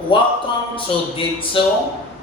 Welcome to day 2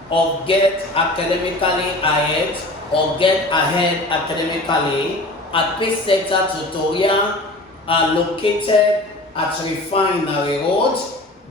of Get Academically Ahead or Get Ahead Academically at Peace Center Tutorial located at Refinery Road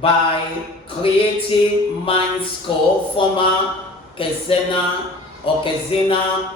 by Creative Minds School, former Kezena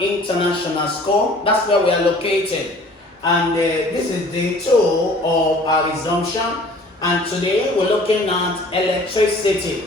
International School. That's where we are located. And this is day 2 of our resumption. And today we're looking at electricity.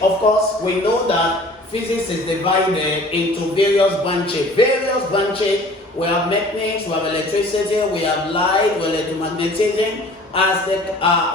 Of course, we know that physics is divided into various branches. We have mechanics, we have electricity, we have light, we have electromagnetism,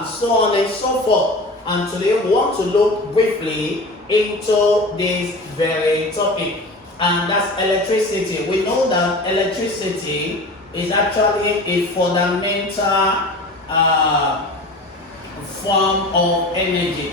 so on and so forth. And today we want to look briefly into this very topic, and that's electricity. We know that electricity is actually a fundamental form of energy.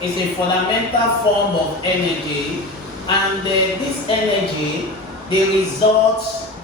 It's a fundamental form of energy, and this energy, the results,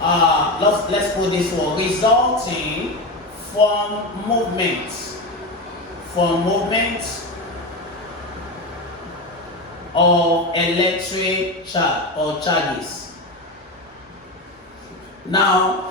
let's put this one, resulting from movement of electric charge or charges. Now,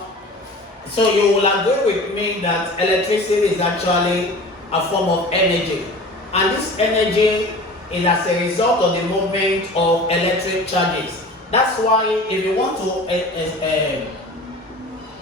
so you will agree with me that electricity is actually a form of energy, and this energy is as a result of the movement of electric charges. That's why if you want to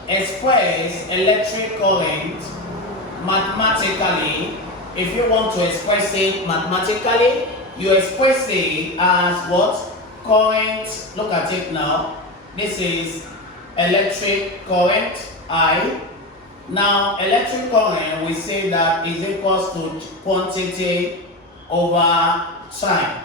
express electric current mathematically, if you want to express it mathematically, you express it as what? Current. Look at it now. This is electric current, I. Now, electric current, we say that is equals to quantity over time.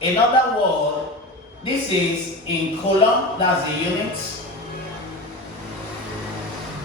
In other words, this is in coulomb, that's the unit,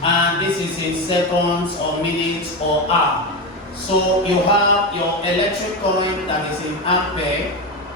and this is in seconds or minutes or hour. So you have your electric current that is in ampere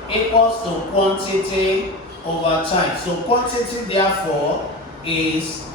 equals to quantity over time. So quantity therefore is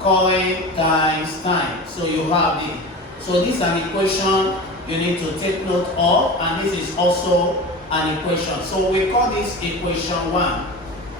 current times time. So you have it. So this is an equation you need to take note of, and this is also an equation. So we call this equation 1,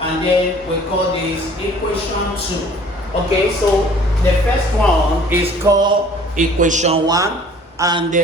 and then we call this equation 2. Okay, so the first one is called equation 1, and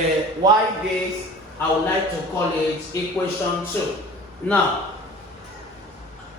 why this, I would like to call it equation 2. Now,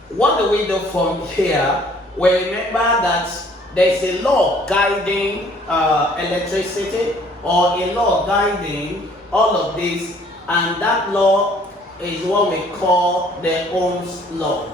what do we do from here? We remember that there is a law guiding electricity, or a law guiding all of this, and that law is what we call the Ohm's law.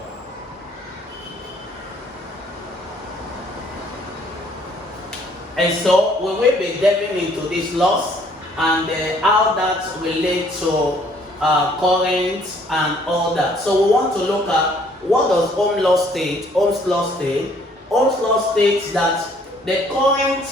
And so we will be delving into these laws and how that relates to current and all that. So we want to look at what does Ohm's law state. Ohm's law states that the current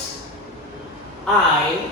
I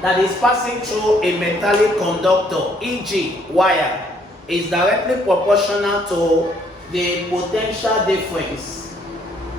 that is passing through a metallic conductor, e.g. wire, is directly proportional to the potential difference.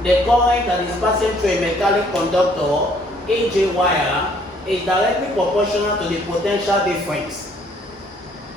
The current that is passing through a metallic conductor, e.g. wire, is directly proportional to the potential difference,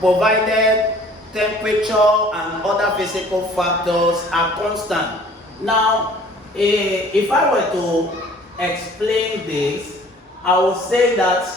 provided temperature and other physical factors are constant. Now, if I were to explain this, I would say that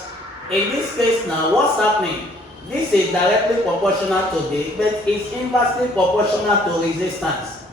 in this case now, what's happening? This is directly proportional to this, but it's inversely proportional to resistance.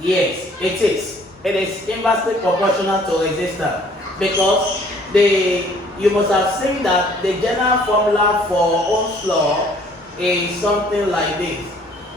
Yes, it is. It is inversely proportional to resistance, because you must have seen that the general formula for Ohm's law is something like this.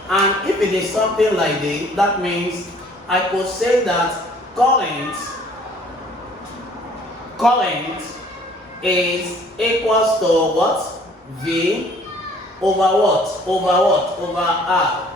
And if it is something like this, that means I could say that current is equals to what? V over what? Over R.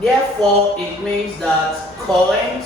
Therefore, it means that current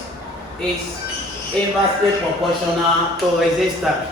is inversely proportional to resistance.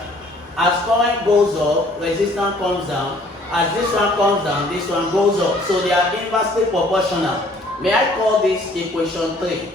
As current goes up, resistance comes down. As this one comes down, this one goes up. So they are inversely proportional. May I call this equation 3?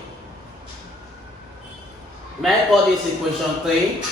May I call this equation 3?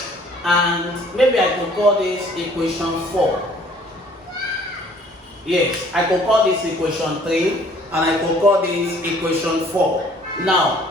And maybe I could call this equation 4. Yes, I could call this equation 3 and I could call this equation 4. Now,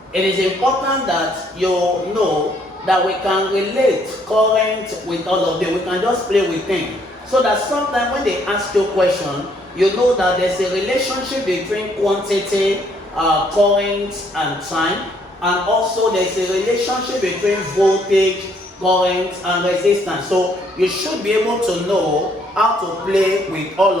it is important that you know that we can relate current with all of them. We can just play with them. So that sometimes when they ask you a question, you know that there's a relationship between quantity, current, and time. And also there's a relationship between voltage, current, and resistance. So you should be able to know how to play with all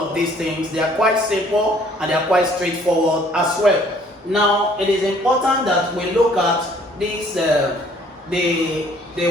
of these things. They are quite simple and they are quite straightforward as well. Now, it is important that we look at this, the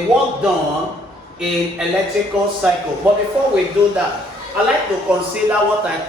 work done in electrical cycle. But before we do that, I like to consider what I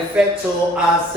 refer to as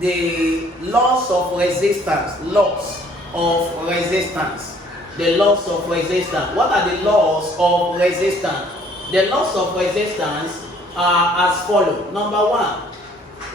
the laws of resistance. Laws of resistance. The laws of resistance. What are the laws of resistance? The laws of resistance are as follows. Number one,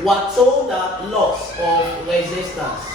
we're told that laws of resistance.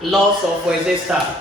Laws of resistance.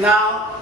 Now,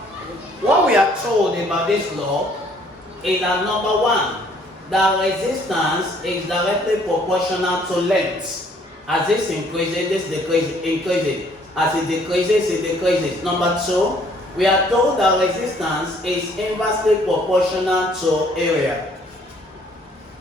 what we are told about this law is that number one, that resistance is directly proportional to length. As this increases, this increases. As it decreases, it decreases. Number two, we are told that resistance is inversely proportional to area.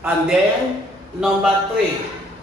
And then, number three,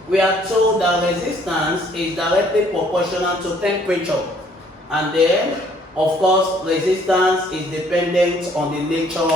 we are told that resistance is directly proportional to temperature. And then, of course, resistance is dependent on the nature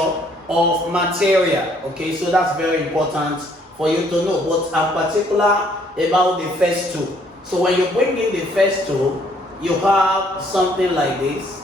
of material. Okay, so that's very important for you to know. But I'm particular about the first two. So when you bring in the first two, you have something like this.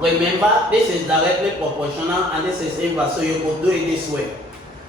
Remember, this is directly proportional and this is inverse, so you could do it this way.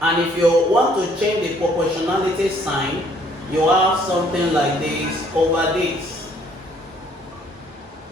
And if you want to change the proportionality sign, you have something like this over this.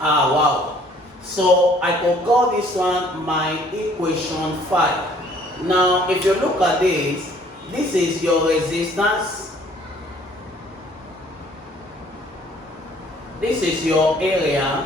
Ah, wow. So I could call this one my equation 5. Now, if you look at this is your resistance. This is your area.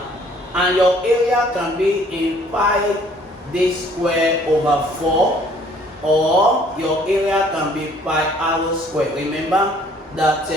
And your area can be in pi d square over 4, or your area can be pi r square. Remember that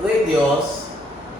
radius,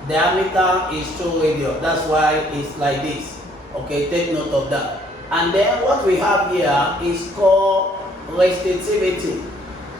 diameter is 2 radius. That's why it's like this. Okay, take note of that. And then what we have here is called resistivity,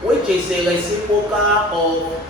which is a reciprocal of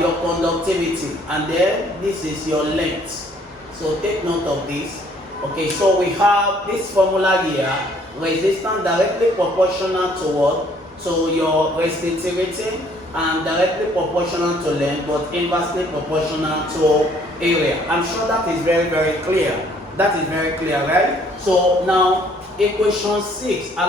your conductivity. And then this is your length. So take note of this. Okay, so we have this formula here. Resistance directly proportional to what? To your resistivity, and directly proportional to length, but inversely proportional to area. I'm sure that is very, very clear. That is very clear, right? So now, equation 6, I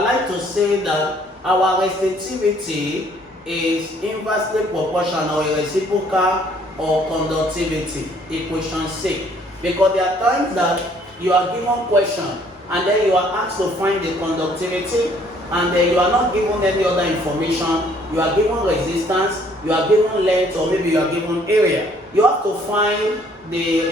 like to say that our resistivity is inversely proportional, or reciprocal, or conductivity. Equation 6. Because there are times that you are given question and then you are asked to find the conductivity, and then you are not given any other information. You are given resistance, you are given length, or maybe you are given area. You have to find the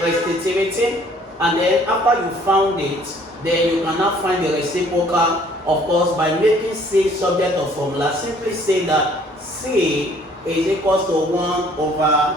resistivity, and then after you found it, then you can now find the reciprocal, of course, by making C subject of formula. Simply say that C is equals to 1 over,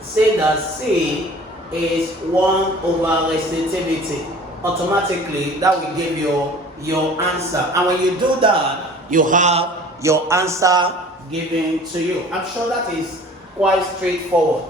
say that C is 1 over resistivity. Automatically, that will give you your answer. And when you do that, you have your answer given to you. I'm sure that is quite straightforward.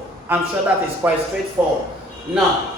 Now,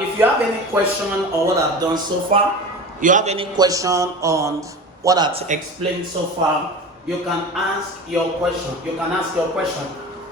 if you have any question on what I've done so far, you have any question on what I've explained so far, you can ask your question.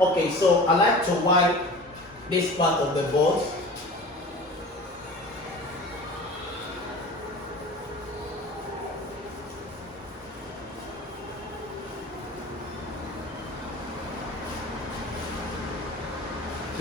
Okay, so I like to wipe this part of the board.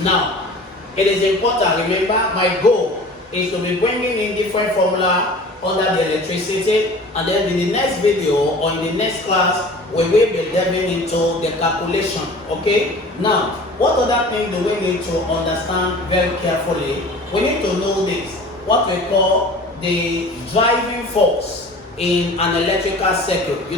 Now, it is important, remember, my goal is to be bringing in different formula under the electricity, and then in the next video or in the next class, we will be delving into the calculation. Okay? Now, what other thing do we need to understand very carefully? We need to know this, what we call the driving force in an electrical circuit. You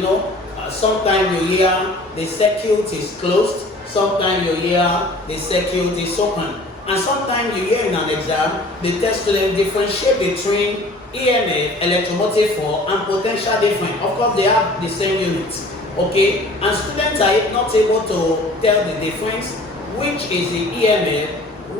know, sometimes you hear the circuit is closed, sometimes you hear the circuit is open, and sometimes you hear in an exam they tell students differentiate between EMF, electromotive force, and potential difference. Of course, they have the same units, okay? And students are not able to tell the difference, which is the EMF,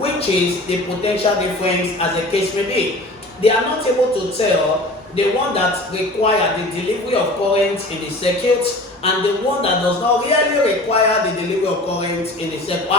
which is the potential difference, as the case may be. They are not able to tell the one that requires the delivery of current in the circuit and the one that does not really require the delivery of current in the circuit,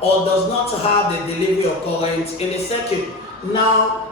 or does not have the delivery of current in the circuit. Now,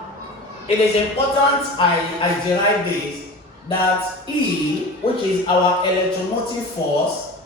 it is important I derive this, that E, which is our electromotive force,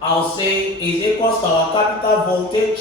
I'll say is equals to our capital voltage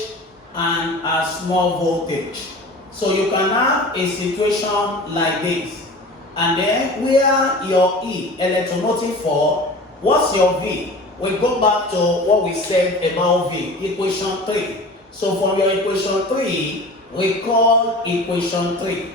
and a small voltage. So you can have a situation like this, and then where your E, electromotive force, what's your V? We go back to what we said about V, equation 3. So from your equation 3, we call equation 3.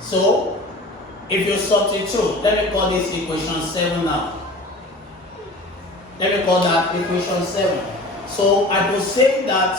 So if you substitute, let me call this equation 7 now. Let me call that equation 7. So I will say that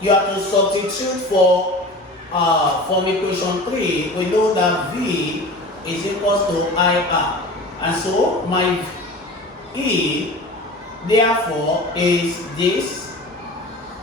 you have to substitute for from equation 3, we know that V is equals to IR. And so my E therefore is this,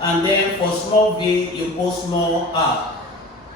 and then for small v you put small r,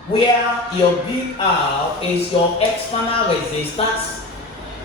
where your big R is your external resistance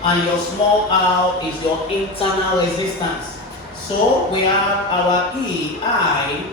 and your small r is your internal resistance. So we have our E, I,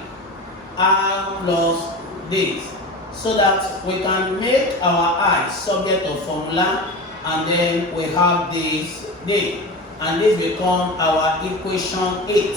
R plus this, so that we can make our I subject of formula, and then we have this D, and this become our equation 8.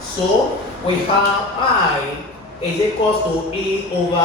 So we have I is equals to E over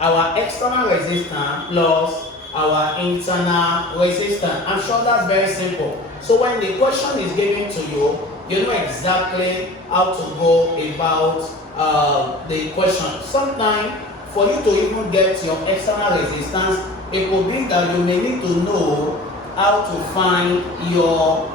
our external resistance plus our internal resistance. I'm sure that's very simple. So when the question is given to you, you know exactly how to go about the question. Sometimes for you to even get your external resistance, it could be that you may need to know how to find your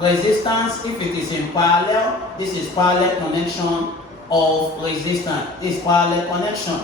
resistance. If it is in parallel, this is parallel connection of resistance. This is parallel connection.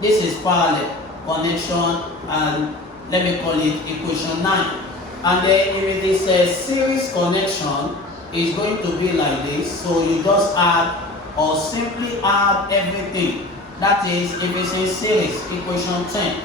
This is parallel connection, and let me call it equation 9. And then if it is a series connection, it's going to be like this. So you just add or simply add everything. That is, if it's in series, equation 10.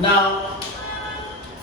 Now,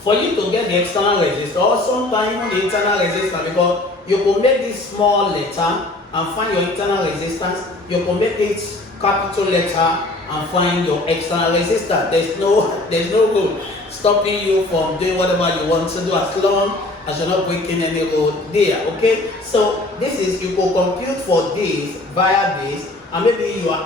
for you to get the external resistance, or sometimes even the internal resistance, because you can make this small letter and find your internal resistance, you can make it capital letter and find your external resistance. There's no rule stopping you from doing whatever you want to do, as long as you're not breaking any rule there. Okay, so this is, you can compute for this via this, and maybe you are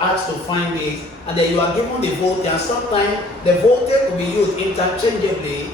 asked to find this, and then you are given the voltage, and sometimes the voltage will be used interchangeably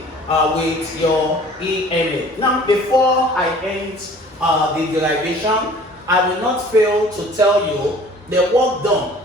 with your EMA. Now, before I end the derivation, I will not fail to tell you the work done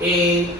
in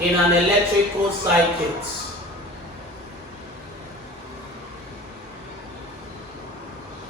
an electrical circuit.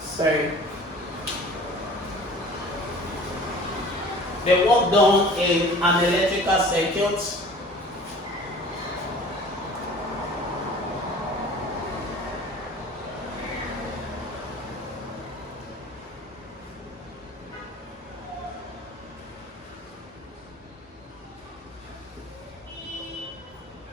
Sorry. The work done in an electrical circuit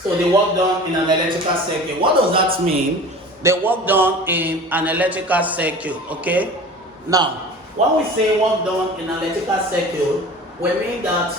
So the work done in an electrical circuit. What does that mean? The work done in an electrical circuit, okay? Now, when we say work done in an electrical circuit, we mean that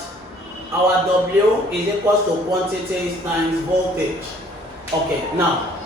our W is equals to quantity times voltage. Okay, now,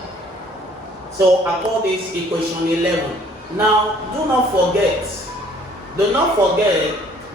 so I call this equation 11. Now, do not forget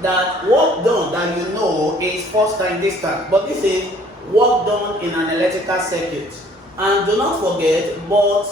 that work done that you know is force time distance, but this is work done in an electrical circuit. And do not forget, but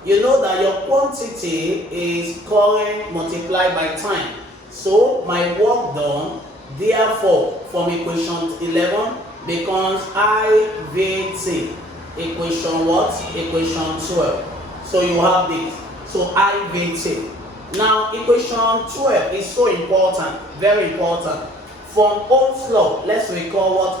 you know that your quantity is current multiplied by time. So my work done, therefore, from equation 11 becomes IVT. Equation what? Equation 12. So you have this. So IVT. Now equation 12 is so important, very important. From Ohm's law, let's recall what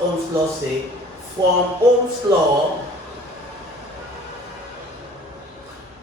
Ohm's law say. From Ohm's law,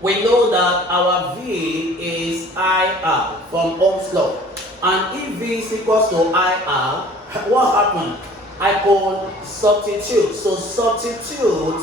we know that our V is IR from Ohm's law. And if V is equals to IR, what happened? I could substitute. So substitute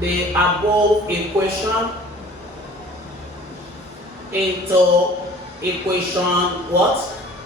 the above equation into equation what?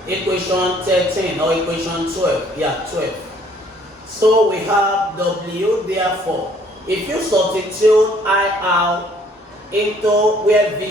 Equation 13 or equation 12. Yeah, 12. So we have W, therefore, if you substitute IR into where V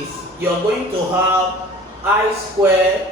is, you're going to have I squared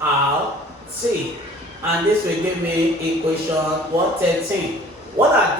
RT. And this will give me equation 13. What I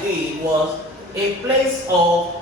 did was, in place of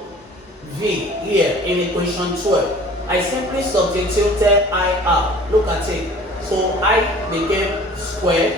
V here in equation 12, I simply substituted IR. Look at it. So I became squared,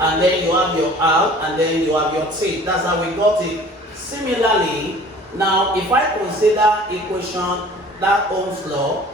and then you have your R, and then you have your T. That's how we got it. Similarly, now if I consider equation, that Ohm's law,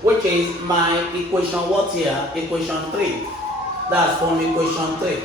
which is my equation what here? Equation 3. That's from equation 3.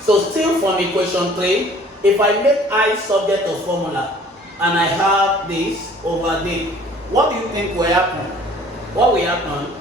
So still from equation 3, if I make I subject of formula, and I have this over there, what do you think will happen? What will happen?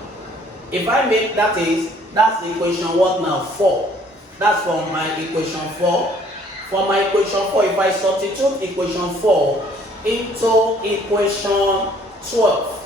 If I make that's equation what now? 4. That's from my equation 4. For my equation 4, if I substitute equation 4 into equation 12,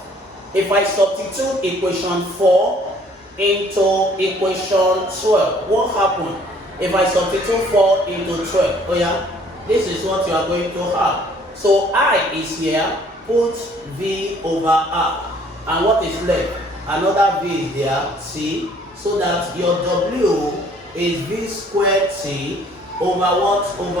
if I substitute equation 4 into equation 12, what happened? If I substitute 4 into 12, oh yeah, this is what you are going to have. So I is here, put V over R. And what is left? Another V is there, T, so that your W is V squared T over what? Over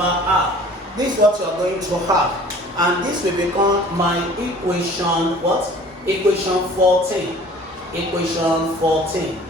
R. This is what you are going to have. And this will become my equation, what? Equation 14. Equation 14.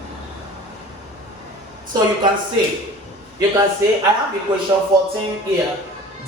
So you can say, I have equation 14 here,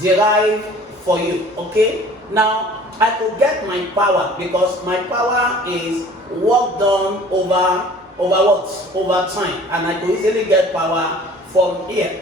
derived for you, okay? Now, I could get my power, because my power is work done over what? Over time. And I could easily get power from here.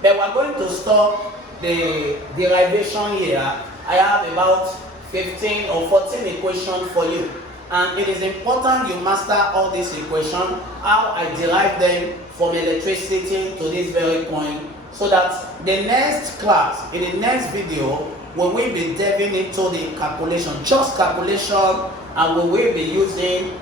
But we're going to stop the derivation here. I have about 15 or 14 equations for you. And it is important you master all these equations, how I derive them from electricity to this very point, so that the next class, in the next video, when we be delving into the calculation, just calculation, and we will be using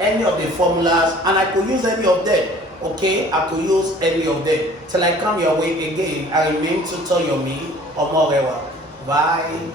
any of the formulas, and I could use any of them, okay? I could use any of them. Till I come your way again, I remain Tutor Yomi Omorewa. Bye.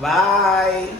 Bye.